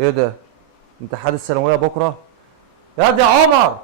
ايه ده؟ امتحان الثانويه بكره؟ يا دي عمر،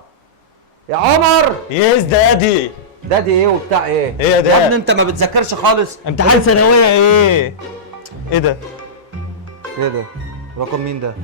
يا عمر. يس دادي. دادي ايه وبتاع ايه؟ ايه ده؟ يا ابني انت ما بتذاكرش خالص. امتحان ثانويه ايه؟ ايه ده؟ ايه ده؟ رقم مين ده؟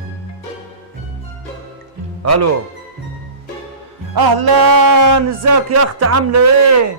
الو. اهلا، ازيك يا اختي، عامله ايه؟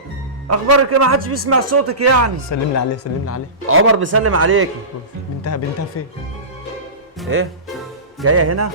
اخبارك ايه؟ ما حدش بيسمع صوتك يعني. سلم لي عليه، سلم لي عليه. عمر بيسلم عليكي. بنتها فين؟ ايه؟ جايه هنا؟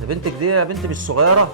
ده بنتك دي يا بنتي مش صغيره؟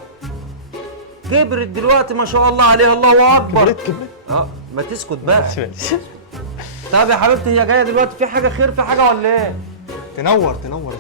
كبرت دلوقتي ما شاء الله عليها، الله اكبر. كبرت. ما تسكت بقى. ماشي. طب يا حبيبتي هي جايه دلوقتي، في حاجه خير، في حاجه ولا ايه؟ تنور تنور.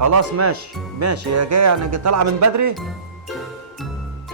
خلاص ماشي ماشي، هي جايه يعني طالعه من بدري.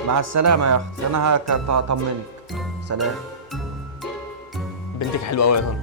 مع السلامه يا اختي، انا هطمنك. سلام. بنتك حلوه قوي يا طنط.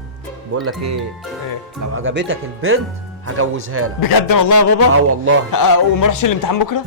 بقول لك ايه، ايه؟ لو عجبتك البنت هجوزها لك. بجد والله يا بابا؟ والله. وما اروحش الامتحان بكره؟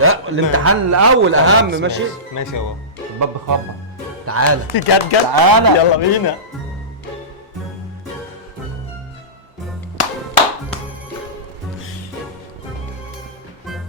لا الامتحان الاول اهم. ماشي ماشي يا بابا. الباب بخبط. تعالى بجد؟ تعالى. يلا بينا.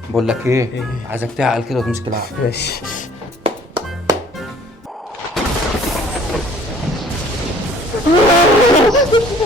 بقول لك ايه؟ عايزك تعقل كده وتمسك العقل. ماشي.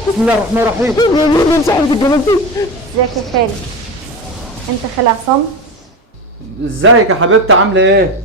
بسم الله الرحمن الرحيم. مين صاحبة الجمال دي؟ ازيك يا خالد؟ انت خالد عصام؟ ازيك يا حبيبتي، عامله ايه؟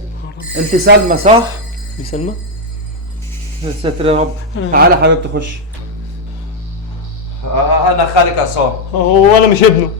انت سلمى صح؟ دي سلمى؟ يا ساتر يا رب. تعالى يا حبيبتي خش. انا خالك عصام. هو انا مش ابنه.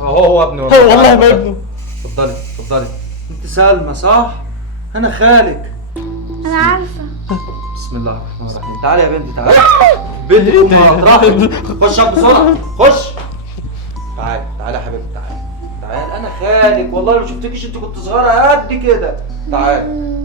هو ابني والله ما ابنه. اتفضلي اتفضلي. انت سلمى صح؟ انا خالك. انا عارفه. بسم الله الرحمن الرحيم. تعالي يا بنتي تعالي. بنتي امها اطرحي. خش بسرعه خش. تعالي تعالي يا حبيبتي تعالي. تعالي انا خالك، والله ما شفتكيش، انت كنت صغيره قد كده. تعالي.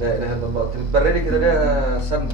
لا اله الا الله. انت بتبرري كده ليه يا سلمى؟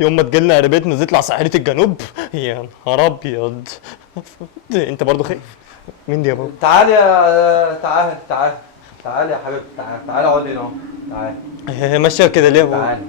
يوم ما تجيلنا قريبتنا تطلع ساحرة الجنوب، يا نهار ابيض. انت برضه خايف؟ مين دي يا بابا؟ تعالي يا تعالي تعالي تعالي يا حبيبتي تعالي تعالي اقعدي هنا اهو. تعالي ماشيه كده ليه يا بابا؟ تعالي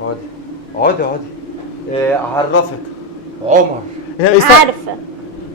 اقعدي اقعدي اقعدي. اعرفك عمر.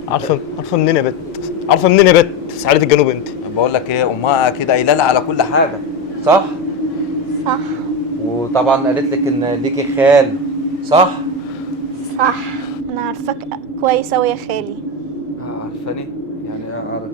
عارفه. عارفه منين يا بت؟ عارفه منين يا بت؟ ساحرة الجنوب انت. بقول لك ايه، امها اكيد قايله لها على كل حاجه صح؟ صح. وطبعا قالت لك ان ليكي خال صح؟ صح. انا عارفاك كويس اوي يا خالي. عارفاني؟ يعني عارف.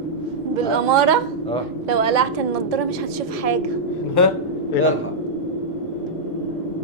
بالاماره اه لو قلعت النضاره مش هتشوف حاجه. ها؟ ايه ده؟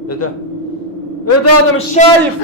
ايه ده؟ ايه ده؟ انا مش شايف.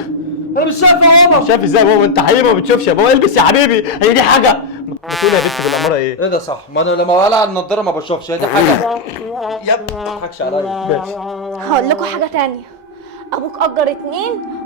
انا مش شايف يا عمر. شايف ازاي يا بابا؟ انت حقيقي ما بتشوفش يا بابا. البس يا حبيبي، هي دي حاجه. ما تقول يا بنت بالاماره ايه؟ ايه ده صح؟ ما انا لما اقلع النضاره ما بشوفش، هي دي حاجه. يا ابني ما تضحكش عليا. ماشي. هقول لكم حاجه تانية. ابوك اجر 2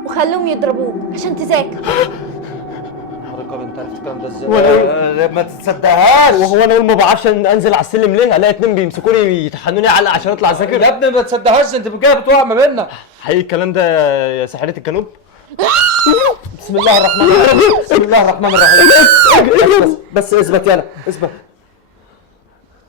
وخلوهم يضربوك عشان تذاكر. حضرتك انت عرفت الكلام ده ازاي؟ ولا ما تصدقهاش. وهو انا اقول ما بعرفش انزل على السلم ليه؟ الاقي 2 بيمسكوني يطحنوني علقه عشان اطلع اذاكر. يا ابني ما تصدقهاش، انت كده بتوقع ما بيننا. حقيقي الكلام ده يا ساحرة الجنوب؟ بسم الله الرحمن الرحيم. بسم الله الرحمن الرحيم. بس اثبت يلا اثبت.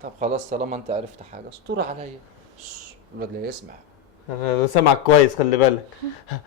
طب خلاص طالما انت عرفت حاجه استور عليا. الواد لا يسمع. انا سامعك كويس، خلي بالك.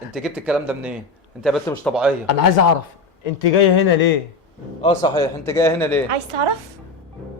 انت جبت الكلام ده منين؟ انت يا بنت مش طبيعيه. انا عايز اعرف انت جايه هنا ليه؟ اه صحيح، انت جايه هنا ليه؟ عايز تعرف؟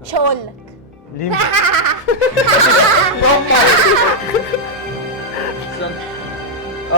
مش هقول لك. ليه؟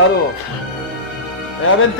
الو يا بنت،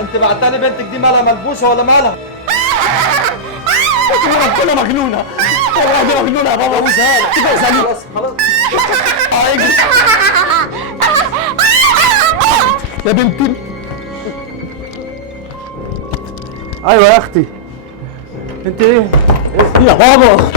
انت بعتلي بنتك دي مالها ملبوسه ولا مالها؟ ربنا مجنونه. والله دي مجنونه يا بابا. بوسها لك. خلاص خلاص. يا بنتي. ايوه يا اختي. انت ايه؟ يا بابا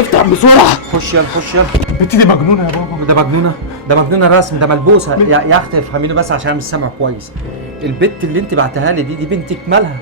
افتح بسرعه. خش يلا خش يلا. البنت دي مجنونه يا بابا. ده مجنونه؟ ده مجنونه رسم، ده ملبوسه. يا اختي افهميني بس عشان انا مش سامع كويس. البت اللي انت بعتها لي دي بنتك مالها؟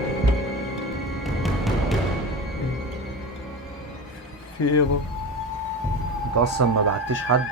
في ايه يا بابا؟ انت اصلا ما بعتش حد؟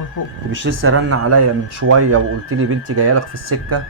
انت مش لسه رن عليا من شويه وقلت لي بنتي جايه لك في السكه؟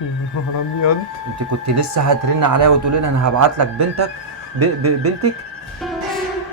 يا نهار ابيض. انت كنت لسه هترن عليا وتقولي لي انا هبعت لك بنتك بنتك؟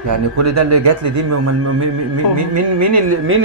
يعني كل ده اللي جات لي دي مين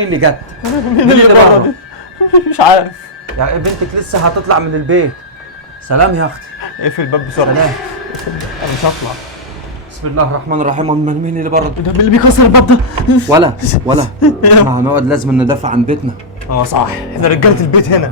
اللي جت؟ مين اللي بره؟ مش عارف. يا بنتك لسه هتطلع من البيت. سلام يا اختي. اقفل الباب بسرعه. سلام. انا مش هطلع. بسم الله الرحمن الرحيم. مين اللي بره؟ ده اللي بيكسر الباب ده. ولا احنا هنقعد لازم ندافع عن بيتنا. اه صح، احنا رجاله البيت هنا.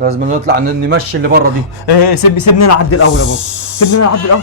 لازم نطلع نمشي اللي بره دي. سيبني انا اعدي الاول يا بابا، سيبني انا اعدي الاول.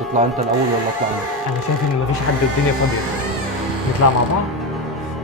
تطلع انت الاول ولا اطلع انا؟ انا شايف ان مفيش حد والدنيا فاضيه، نطلع مع بعض.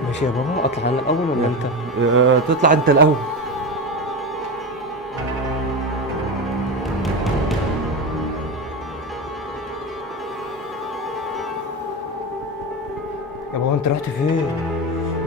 ماشي يا بابا، اطلع انا الاول ولا انت؟ تطلع انت الاول. يا بابا انت رحت فين؟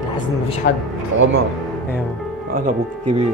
انا حاسس ان مفيش حد. عمر ايه يا بابا؟ انا ابوك الكبير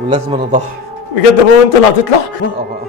ولازم انا اضحي. بجد يا بابا انت اللي هتطلع؟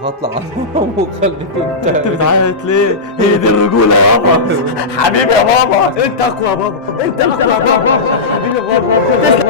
هطلع انا وخليك انت. انت بتعيط ليه؟ هي دي الرجوله يا بابا. حبيبي يا بابا، انت اقوى يا بابا، انت اقوى يا بابا. حبيبي يا بابا، تسلم.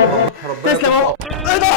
تسلم يا بابا. ايه ده؟